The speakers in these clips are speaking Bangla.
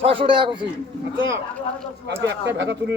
600 টাকা কইছি আচ্ছা কালকে একটা ভেতা তুলি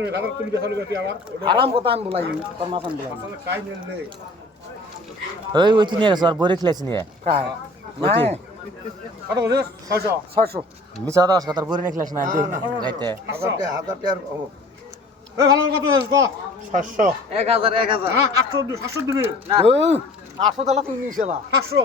বেচালি গেছি আমার আরাম কথা আমি বলাই তোর মাথান বলাই আসলে কাই নেলে ওই নিয়ে গেছো আর বড়ি খেলেছি নিয়ে কায় ওইটি। কত বলছিস 600 600 মিছা কথা কথা বড়ি নিয়ে খেলেছ না যাইতে 1000 টাকা হবো এই ভালো কত বলছিস ক 700 1000 হ্যাঁ 800 700 দিবি না 800 টাকা তুই নিছিলা 700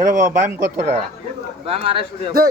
এর বাইম কত টাকা বাম 250 টাকা দে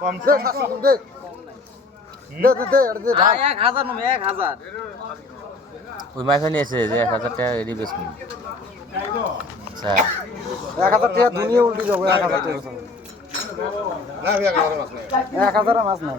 কম দে 700 দে দে 1000 নমে 1000 ওই মাইফা নিয়েছে যে 1000 টাকা এডি বেশ আচ্ছা 1000 টাকা দুনিয়া উল্টি যাবে 1000 টাকা না বিয়া করে মাছ নাই 1000 মাছ নাই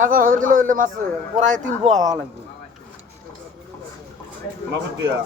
1000 হয়ে গেলে হইলে মাছ প্রায় 3 পোয়া হওয়া লাগবে মাগুর দিয়া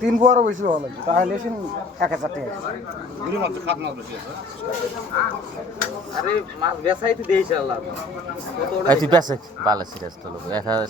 3 পোয়ারও বেশি হওয়া লাগবে তাহলে সিন 1000 টাকা দুই মাছ খাত মাছ বেশি আছে আরে মাছ বেচাই তো দেইছে আল্লাহ কত এই তুই বেসে ভালো সিরিয়াস তো লোক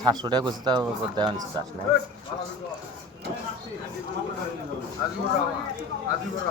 700 টাকা কইছে তাও দেওয়ান চাস না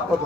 কত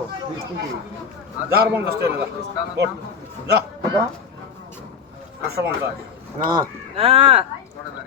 যার 50 টাকা যা বট যা কত 850 না না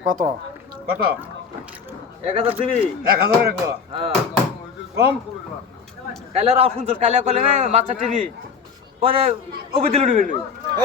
কত কত 1000 দিবি 1000 রাখবো হ্যাঁ কম কালে রাও শুনছস কালে কইলে মাছ টিনি পরে ওবে দিলু নিবি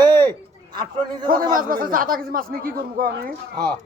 এই 800 নিজে ফোকে মাছ বাসা আধা কেজি মাছ নি কি করব গো আমি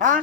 হ্যাঁ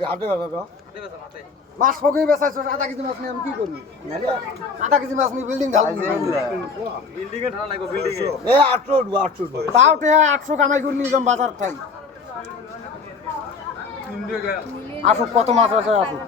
এই হাতে বাবা গো দেবে মাথায় মাছ ফোকে বেচাইছস আধা কেজি মাছ নি আমি কি করব আধা কেজি মাছ নি বিল্ডিং ঢালবো বিল্ডিং এ ঢালা লাগবে বিল্ডিং এ এই 800 তাও তে 800 কামাই করে নিয়ে যাম বাজার ঠাই আসুক কত মাছ আছে আসুক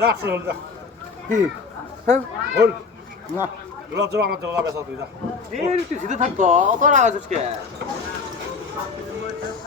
যা 800 হল যা কি হ্যাঁ হল না লজ্জা আমার জলা বেচা তুই যা এই তুই জিতে থাকতো অত রাগ আছিস কে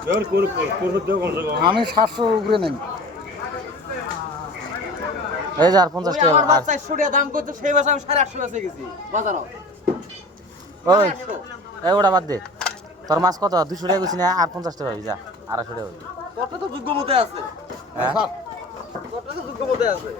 দেওর কোর দেও কোন জায়গা আমি 700 উপরে নেই এই যে আর 50 টাকা আমার বাচ্চা 100 টাকা দাম করতে সেই বাসা আমি 850 বেচে গেছি বাজারে ওই এই ওটা বাদ দে তোর মাছ কত 200 টাকা কইছিস না আর 50 টাকা হই যা 250 টাকা হই তোরটা তো যোগ্য মতে আছে হ্যাঁ তোরটা তো যোগ্য মতে আছে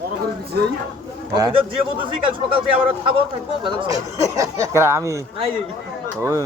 বড় করে দিছি হ্যাঁ অভিযোগ দিয়ে বলতেছি কাল সকাল থেকে আবার খাবো থাকবো বাজার কেরা আমি নাই ওই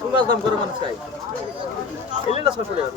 কোন মাছ দাম করে মানুষ খাই এলে না 600 টাকা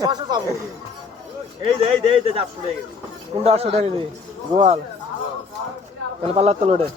600 যাবো এই দে 800 টাকা কোনটা 800 টাকা দিই গোয়াল তাহলে পাল্লা তো লোডে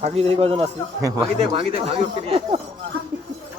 থাকি দেই কয়জন আছি ভাগি ভাগি ওকে নিয়ে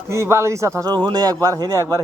কি বালের ইচ্ছা থাকো হুনে একবার হেনে একবার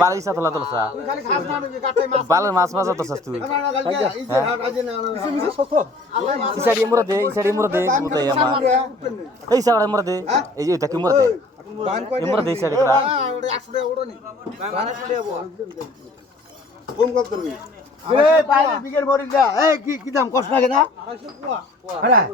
বালের ইচ্ছা তোলা তোলসা তুই খালি খাস না নাকি কাটে মাছ বালের মাছ মাছ তোলছাস তুই এই যে হাট আজ না মিছে সত্য ইসাড়ি মুরা দে বুতাই আমার এই সাড়ে মুরা দে এই যে তাকে মুরা দে দাম কয় মুরা দে ইসাড়ি তোরা 800 টাকা ওড়নি 1200 টাকা বল ফোন কল করবি এই পাইলি বিকের মরি যা এই কি দাম কষ্ট লাগে না 250 পোয়া হ্যাঁ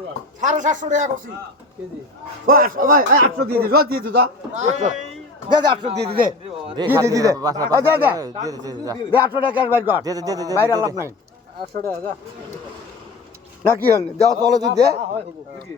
750 টাকা কইছি কেজি ভাই 800 দিয়ে দে রোজ দিয়ে দে দে 800 দিয়ে দে দে দে 800 টাকা ক্যাশ বাইর কর বাইরে লাভ নাই 800 টাকা যা না কি হল দেও চলে তুই দে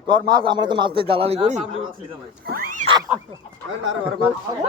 তোর মাছ আমরা তো মাছ দিয়ে দালালি করি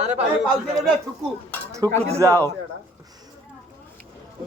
আরে ভাই ঠুকু যাও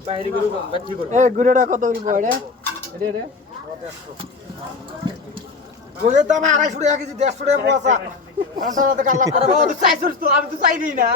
বাইরে গরু বাচ্চি করে এই গুড়েটা কত করিব এটা এটা গুড়ের দাম 250 টাকা কেজি 150 টাকা পোয়া সারাতে কাল্লা করে তুই চাইছস তো আমি তো চাইনি না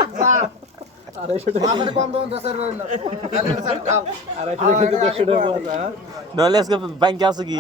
250 টাকা আমাদের কম দাম বেচার রইল না খালি বেচার খাও 250 টাকা 150 টাকা পোয়া নলে আজকে ব্যাংকে আছে কি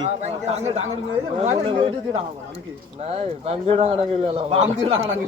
ডাঙ্গে ডাঙ্গে নিয়ে মোবাইলে ভিডিও দিয়ে ডাঙ্গাবো আমি কি নাই বান্দে ডাঙা ডাঙা লালা বাম দিয়ে ডাঙ্গা ডাঙ্গি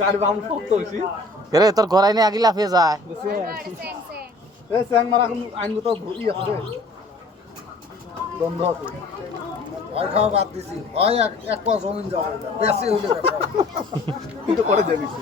কার বাম শক্ত হইছি রে তোর ঘরাই নে আগিলা ফে যায় এই স্যাং মারা কোন আইন তো ভুই আছে বন্ধ আছে আর খাওয়া বাদ দিছি হয় এক পা জমিন যাবে বেশি হইলে কিন্তু করে জানিস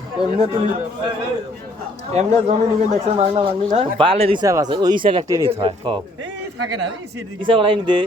এমনি জমি নিবে নেক্সট মাংনা মাংনি না বালের হিসাব আছে ওই হিসাব একটা নিতে হয় কও এই থাকে না এই সিডি হিসাব ওলাই নি দে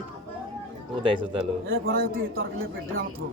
ও দাইছো তাহলে এ করাই তুই তরকারি পেটে আম থো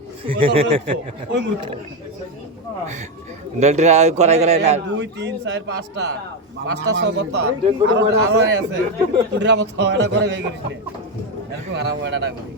ওই মুখ ডলটরা করাই করাই না 2 3 4 5টা 5টা 6 বত্তা আরো আছে কুড়া বত্তা এটা করে বেই করিস নে এরকম আরাম ওটাটা করি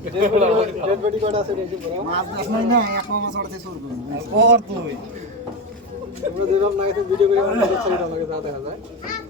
ডেড বডি কোড আছে দেখি মাছ দাস নাই না এক মাছ অর্ধে শুরু কর তুই আমরা যেরকম না গেছে ভিডিও করে আমরা ছেড়ে আমাকে যা দেখা যায়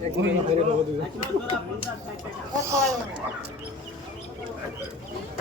একদিন ধরে নেব দুই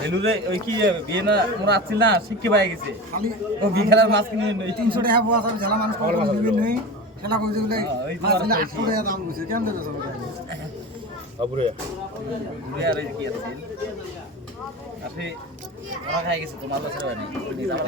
এলুরে ওই কি বিয়ে না মোরা আসছিল না শিখতে পাই গেছে ও বিঘার মাছ কিনে নই 300 টাকা পোয়া সব ঝালা মানুষ কত দিবেন নই সেটা কই দিলে মাছ দিলে 800 টাকা দাম কইছে কেন দেবে সব বাবুরে ঘুরে আর কি আছে আপনি ওরা খাই গেছে তো মাছ ছেড়ে নাই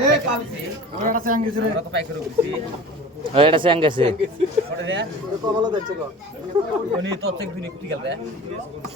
এই পাবি ওরা কাছে আঙ্গিছে রে ওরা তো পাই করে বুঝছি এটা স্যাং গেছে ওটা রে তো ভালো দেখছে কো উনি তো চেক দিনে কুটি গেল রে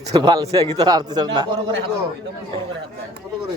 তো ভালো স্যাং তো আর দিছ না বড় করে হাত ধরবি তো বড় করে হাত কত করে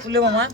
তুলে মামা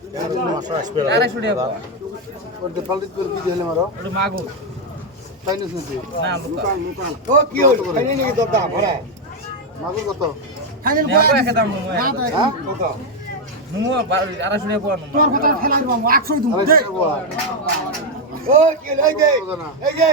মাছ আসবে 250 টাকা ওর দে পাল্টি করে কি দিলে মারো ওটা মাগুর চাইনিজ নাকি না লুকা ও কি হলো খাইনি নাকি তোর দাম হ্যাঁ মাগুর কত ফাইনাল নেওয়া কয় খেতাম নুমু না তো কত নুমু 250 টাকা পোয়া নুমু তোর কথা ফেলাই দিব 800 দিমু দে ও কি হলো এই যে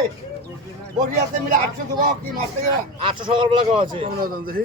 বড়ি আছে মিলে 800 দেবো কি মাছ থেকে 800 সকালবেলা খাওয়া আছে কেমন দাম দেখি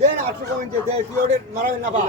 দেন 800 কমেন যে দে তুই ওরে মারাবি না বা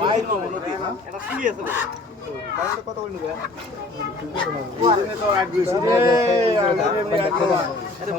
পাই এটা কি আছে কত করে নিবে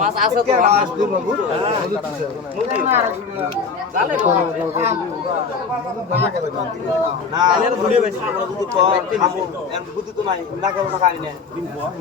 মাছ আছে তো মাছ দিব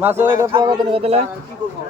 মাছের এটা পাওয়া কত নিবে তাহলে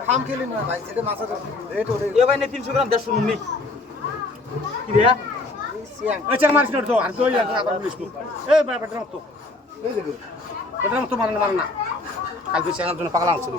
খাম খেলি না ভাই সেটা মাছের রেট ওরে এ ভাই নে 300 গ্রাম 150 নুন নে কি রে এই চার মারিস না তো আর তুই আবার পুলিশ কো এই বেটা তো এই দেখো এটা তো মারনা মারনা কালকে চেনার জন্য পাগলা আছে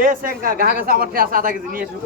এ সেঙ্কা গা গাছে আমার আছে আধা কেজি নিয়ে এসো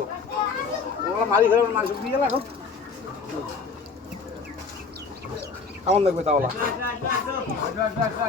ওরা মারি ধরে মাছ দিয়ে লাগো কেমন লাগবে তাওলা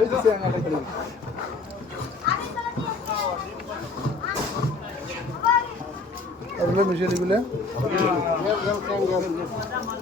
এই যে আঙ্গাটা খেলি এগুলো মিশিয়ে দিগুলো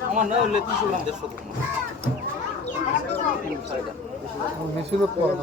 আমার না হলে 300 গ্রাম 150 মিশিয়ে তো পাওয়া না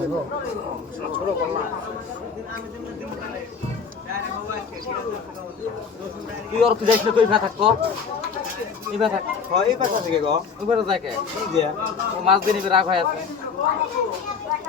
তুই আর তুই যাইস না কই ভা থাকো ইবা থাক এই পাশা থেকে গো ওইবারে যাকে মাছ দিন এবার রাগ হয়ে আছে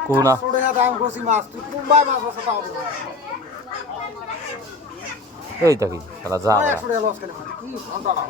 কোনা 800 টাকা দাম কইছি মাছ তুই কুম্বাই মাছ আছে তাও এই দেখি তাহলে যা 100 টাকা লস করে কি ঘন্টা না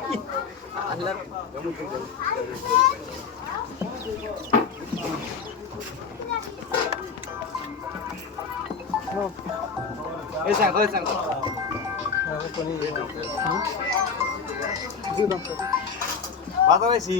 এই সাং ওই সাং বাজার আইছি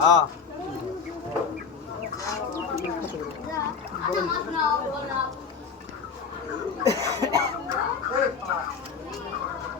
হ্যাঁ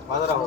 বাজার আও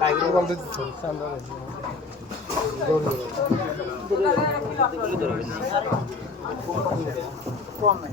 টাইগার বলতে দিছ সান্দা কম নাই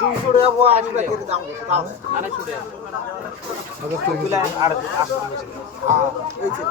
দুশো টাকা বড় আশি টাকা দাম করছে তাও 250 টাকা এই যে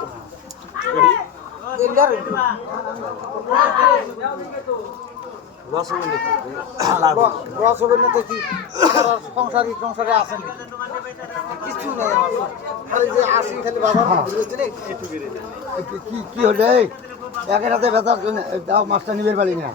তো লস হবে না দেখি সংসারে আসেন কিছু নেই খালি যে আসি খালি বাজার কি হলো এই একের হাতে ব্যথা দাও মাছটা নিবের পারি না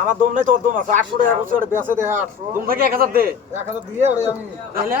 আমার দম নেই তোর দম আছে 800 টাকা করছে ওটা বেচে দেয় 800 তুমি থেকে 1000 দে 1000 দিয়ে ওরে আমি তাহলে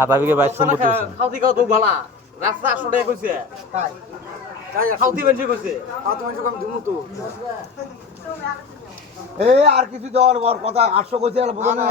আধা বিঘে বাইশ সম্পত্তি আছে খাওতি খাও তো ভালা রাস্তা 800 টাকা কইছে তাই খাওতি বেঞ্চি কইছে আর তুমি যখন দিমু তো এই আর কিছু দেওয়ার বর কথা 800 কইছে আর বুঝো না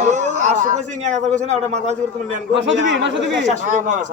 800 কইছে 1000 কইছে না ওটা মাথা জোর তুমি নেন 900 দিবি 900 দিবি 400 টাকা মাছ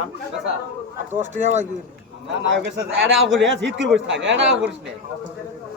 আর 10 টাকা বাকি না না ওকে স্যার এডা করে হিট করে বসে থাক এডা করিস না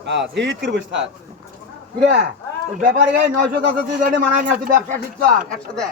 হ্যাঁ হিট করে বসে থাক কি রে ব্যাপারী গাই 900 আছে তুই জানি মানায় না তুই ব্যবসা শিখছ একসাথে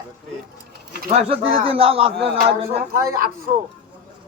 900 দিয়ে তুই না মাছ না হবে না তাই 800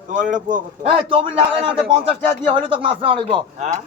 তোমার এটা পুয়া কত এই তুমি লাগে না 50 টাকা দিয়ে হলে তো মাছ না আনবো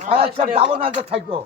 হ্যাঁ একটা যাবো না তো থাকবো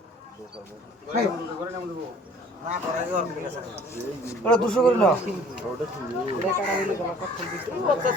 ওরা 200 করে নাও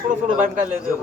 ছোট ছোট বাইম কালে দেব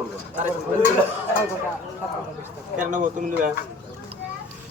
কেন নেবো তুমি নেবে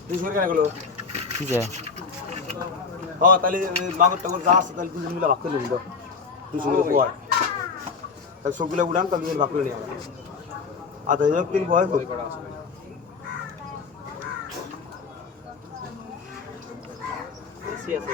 200 কেন গেলো কি যে হ্যাঁ তাহলে মাগুর টাগুর যা আছে তাহলে 200 মিলে ভাগ করে নিন 200 মিলে পুয়া তাহলে সবগুলো উড়ান তাহলে 200 ভাগ করে নিন আধা 1 দিন বয় বেশি আছে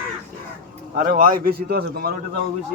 আরে ভাই বেশি তো আছে তোমার ওটা যাবো বেশি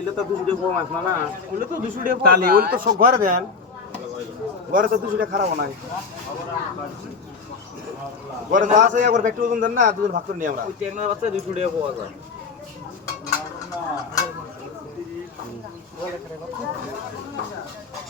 এলে তো 200 টাকা কম আসলো না ওগুলো তো 200 টাকা তাহলে ওগুলো তো সব ঘরে দেন ঘরে তো 200 টাকা খারাপ নাই ঘরে যা আছে একবার ব্যক্তি ওজন দেন না দুজন ভাগ করে নিই আমরা ওই টেকনার বাচ্চা 200 টাকা পাওয়া যায়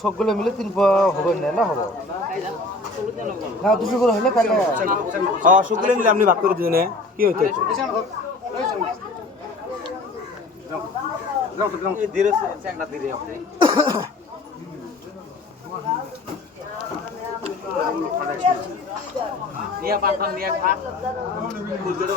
সবগুলো মিলে 3 পোয়া হবে না হবে না 200 করে হলে তাহলে হ্যাঁ সবগুলো মিলে আপনি ভাগ করে দিবেন কি হইছে এই ধীরে চ্যাংড়া ধীরে আপনি নিয়া পাঠান নিয়া খা বুঝলো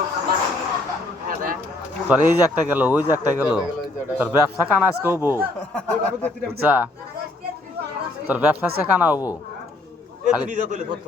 হ্যাঁ তোর এই যে একটা গেল ওই যে একটা গেল তোর ব্যবসা কানা আজকে হবো বুঝছা তোর ব্যবসা সে কানা হবো এই তুমি যা তোলে ধর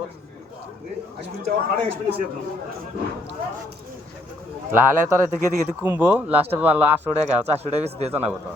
লাহালে তোর এতে গেতে গেতে কুমবো লাস্টে পারলো 800 টাকা 400 টাকা বেশি দিয়ে জানাবো তো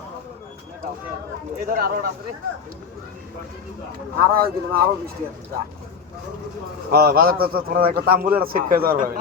এই ধর আরো আছে রে আরো দিলাম আরো 20 টাকা যা হ্যাঁ বাজার তো তোমরা একটা দাম বলে সেট করে দেওয়ার ভাবে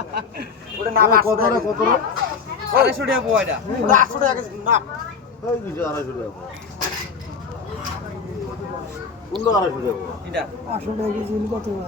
ওটা না কত রে 250 টাকা পোয়া এটা ওটা 800 টাকা কেজি না ওই 200 250 টাকা কোনটা 250 টাকা এটা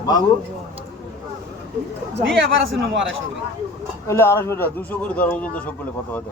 বাবু নিয়ে আবার আছে নমো 250 করে তাহলে 250 টাকা 200 করে ধর ওজন তো সবগুলো কত হয়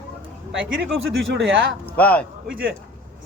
পাইকারি কমছে 200 টাকা ভাই ওই যে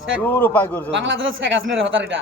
শেখ পুরো পাই করছে বাংলাদেশের শেখ হাসিনার হতার এটা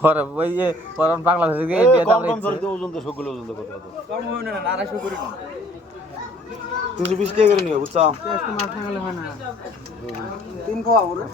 পরে ওই যে পরে বাংলাদেশ থেকে এই ইন্ডিয়া কম দাম কম ধরে ওজন তো সবগুলো ওজন তো কত হয় কম হবে না 250 করে 220 টাকা করে নিও বুঝছো 3 পোয়া ওরে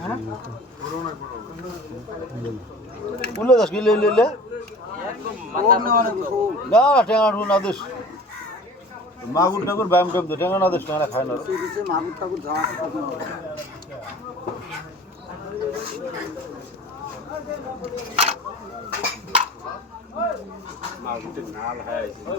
উল্লে 10 কিলো লে লে না টেঙ্গা না দেশ মাগুর ঠাকুর ব্যায়াম টাইম তো টেঙ্গা না দেশ টেঙ্গা খায় না মাগুর টাকুর যাওয়া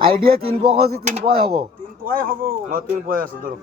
আইডিয়া 3 পোয়া আছে 3 পোয়া হবো 3 পোয়াই হবে আমার 3 পয়সা আছে ধরো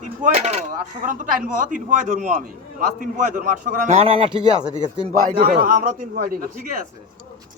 3 পয় ধরো 800 গ্রাম তো টাইনবো 3 পয় ধরমু আমি মাছ 3 পয় ধরমু 800 গ্রাম না না না ঠিকই আছে ঠিক আছে 3 পোয়া আইডিয়া আমরা 3 পয়সা দিই ঠিকই আছে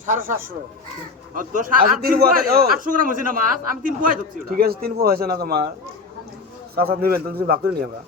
750 10 আচ্ছা, 3 পয় 800 গ্রাম হইছে না মাছ আমি 3 পয় ধরছি ওটা ঠিক আছে 3 পয়সা হয়েছে না তোমার সাত নেবেন তুমি ভাগ করে নিও আমরা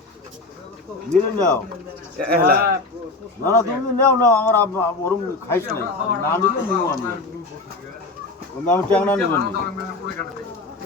দিলেন নাও এহলা না না তুমি নাও নাও আমার ওরম খাইছ না না নিলে নিও আমি আমি টেঙ্গা নেব না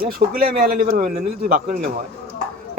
এ সবগুলো আমি এহলা নিবার হবে না নিলে তুই ভাগ করে নিলাম হয়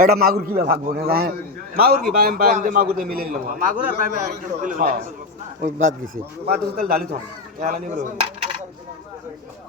এটা মাগুর কি ভাগবো না গায়ে মাগুর কি বায়াম বায়াম দিয়ে মাগুর দিয়ে মিলে নিলাম হয় মাগুর আর পাইবে হ্যাঁ ওই বাদ গেছি বাদ দিতে তাহলে ডালি তো এহলা নিবার হবে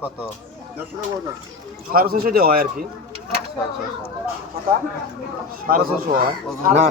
কত 650 টাকা হয় আর কি 650 হয় না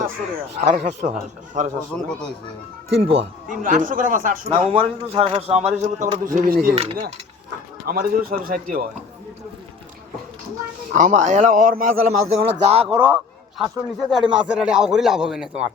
750 হয় 750 কত হইছে 3 পোয়া 800 গ্রাম আছে 800 না আমার তো 750 আমার হিসেবে তো আমরা 220 টাকা দিই না আমার হিসেবে 60 টাকা হয় আমার এলা ওর মাছ এলা মাছ দেখো না যা করো 700 নিচে তো মাছের আও করে লাভ হবে না তোমার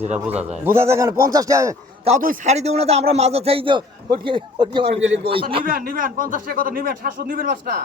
যেটা বোঝা যায় বুঝা যায় কেন 50 টাকা তাও তুই ছাড়ি দেবো না তো আমরা মাছ চাই তো ফটকে মার গেলি কই নিবেন 50 টাকা কত নিবেন 700 নিবেন মাছটা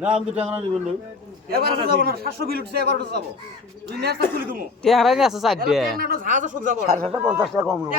না আমি তো টাকা নিবেন না এবার যাব না 700 বিল উঠছে এবার যাব তুই নেটটা খুলি দিমু টেংরাই নিয়ে আছে সাইড দিয়ে একটা জাহাজ সব যাব 750 টাকা কম নেবো।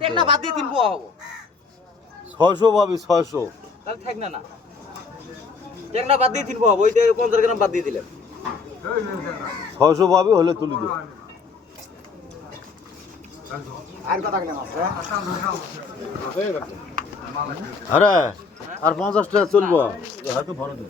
টেকনা বাদ দিয়ে 3 পোয়া হবো 600 পাবি 600 তাহলে থাক না না টেকনা বাদ দিয়ে 3 পোয়া হবো ওই 50 গ্রাম বাদ দিয়ে দিলাম 600 পাবি হলে তুলি দে আর কথা গেলাম আরে আর 50 টাকা চলবো হয়তো ভরে দে